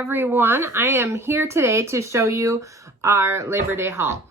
everyone. I am here today to show you our Labor Day haul.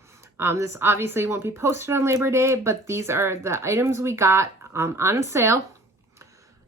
This obviously won't be posted on Labor Day, but these are the items we got on sale.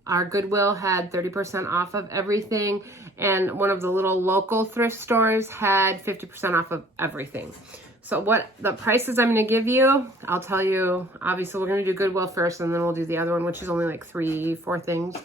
Our Goodwill had 30% off of everything, and one of the little local thrift stores had 50% off of everything. So what the prices I'm going to give you, I'll tell you. Obviously, we're going to do Goodwill first, and then we'll do the other one, which is only like 3-4 things.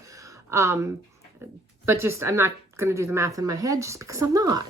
But just, I'm not going to do the math in my head just because I'm not.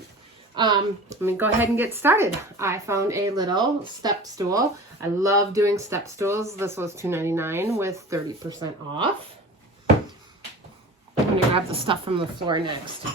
Let me go ahead and get started. I found a little step stool. I love doing step stools. This was $2.99 with 30% off. I'm going to grab the stuff from the floor next.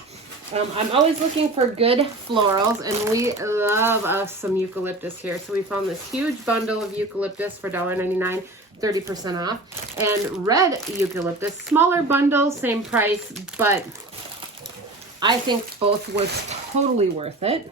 I'm always looking for good florals, and we love us some eucalyptus here. So we found this huge bundle of eucalyptus for $1.99, 30% off. And red eucalyptus, smaller bundle, same price, but I think both was totally worth it.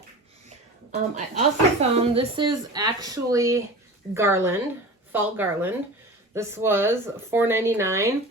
I also found this is actually garland, fall garland. This was $4.99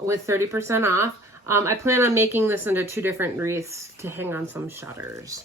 with 30% off. I plan on making this into 2 different wreaths to hang on some shutters.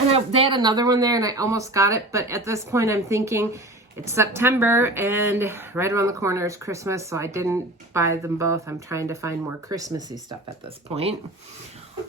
And they had another one there and I almost got it, but at this point I'm thinking it's September and right around the corner is Christmas, so I didn't buy them both. I'm trying to find more Christmassy stuff at this point.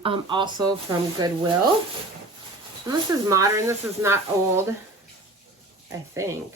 Also from Goodwill. So this is modern, this is not old, I think.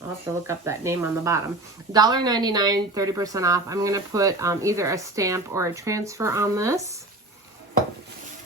I'll have to look up that name on the bottom. $1.99, 30% off. I'm going to put either a stamp or a transfer on this.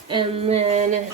And then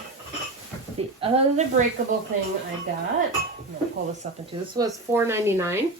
the other breakable thing I got, I'm going to pull this up into, this was $4.99,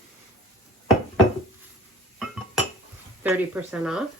30% off.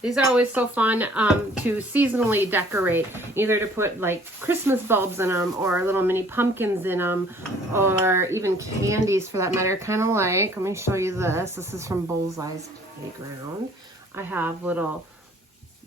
These are always so fun to seasonally decorate, either to put like Christmas bulbs in them or little mini pumpkins in them, or even candies for that matter. Kind of like, let me show you this. This is from Bullseye's Playground. I have little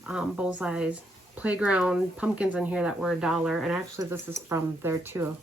Bullseye's Playground pumpkins in here that were $1, and actually this is from there too.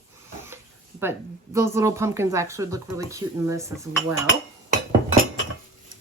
But those little pumpkins actually look really cute in this as well.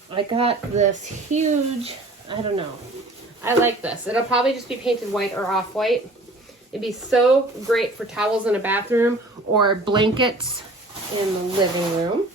I got this huge, I don't know. I like this. It'll probably just be painted white or off-white. It'd be so great for towels in a bathroom or blankets in the living room.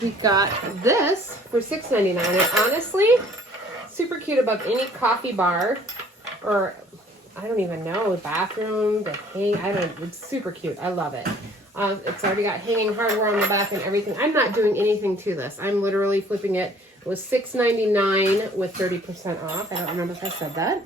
We got this for $6.99. And honestly, super cute above any coffee bar or, I don't even know, bathroom to hang. It's super cute. I love it. It's already got hanging hardware on the back and everything. I'm not doing anything to this. I'm literally flipping it. It was $6.99 with 30% off. I don't remember if I said that.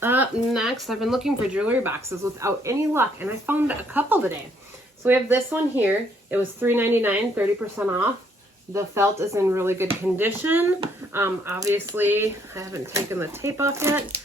Up next, I've been looking for jewelry boxes without any luck, and I found a couple today. So we have this one here. It was $3.99, 30% off. The felt is in really good condition. Obviously, I haven't taken the tape off yet.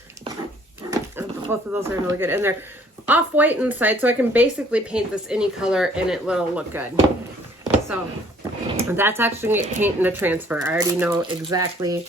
Both of those are really good, and they're off-white inside, so I can basically paint this any color and it will look good. So that's actually going to get paint in a transfer. I already know exactly.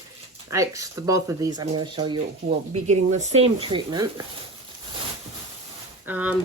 Both of these I'm going to show you will be getting the same treatment.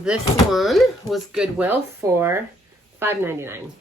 This one was Goodwill for $5.99.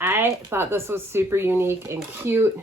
I thought this was super unique and cute.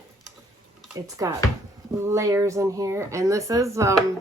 It's got layers in here, and this is a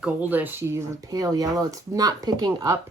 goldish, a pale yellow. It's not picking up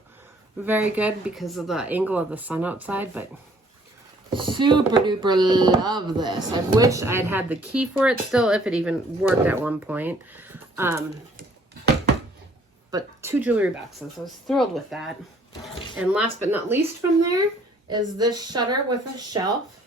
very good because of the angle of the sun outside, but super duper love this. I wish I'd had the key for it still, if it even worked at one point. But 2 jewelry boxes. I was thrilled with that. And last but not least from there is this shutter with a shelf.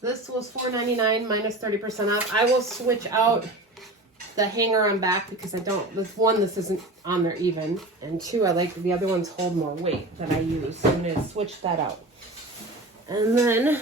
This was $4.99 minus 30% off. I will switch out the hanger on back because this isn't on there even, and 2, I like the other ones hold more weight that I use, so I'm going to switch that out. And then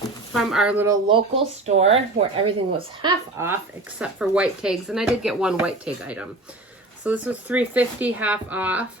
from our little local store where everything was half off except for white tags, and I did get 1 white tag item. So this was $3.50 half off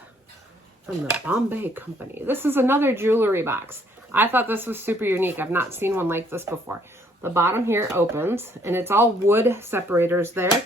from the Bombay Company. This is another jewelry box. I thought this was super unique. I've not seen one like this before. The bottom here opens, and it's all wood separators there.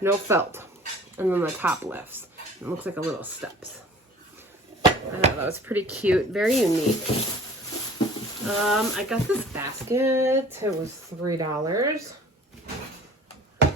No felt. And then the top lifts. It looks like a little steps. I thought that was pretty cute. Very unique. I got this basket. It was $3.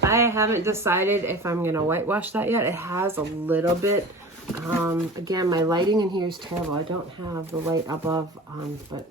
I haven't decided if I'm gonna whitewash that yet. It has a little bit. Again, my lighting in here is terrible. I don't have the light above on, but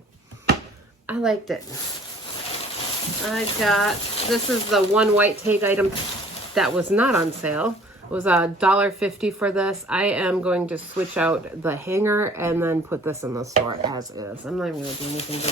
I liked it. This is the one white tag item that was not on sale. It was $1.50 for this. I am going to switch out the hanger and then put this in the store as is. I'm not even gonna do anything to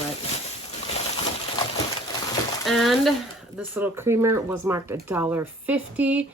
it. And this little creamer was marked $1.50.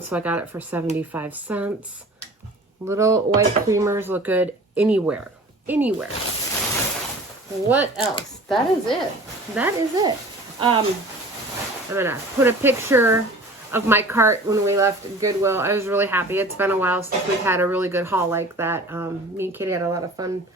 So I got it for 75 cents. Little white creamers look good anywhere. Anywhere. What else? That is it. That is it. I'm gonna put a picture of my cart when we left Goodwill. I was really happy. It's been a while since we've had a really good haul like that. Me and Kitty had a lot of fun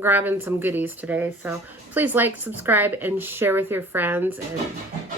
grabbing some goodies today. So please like, subscribe, and share with your friends. And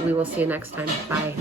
we will see you next time. Bye.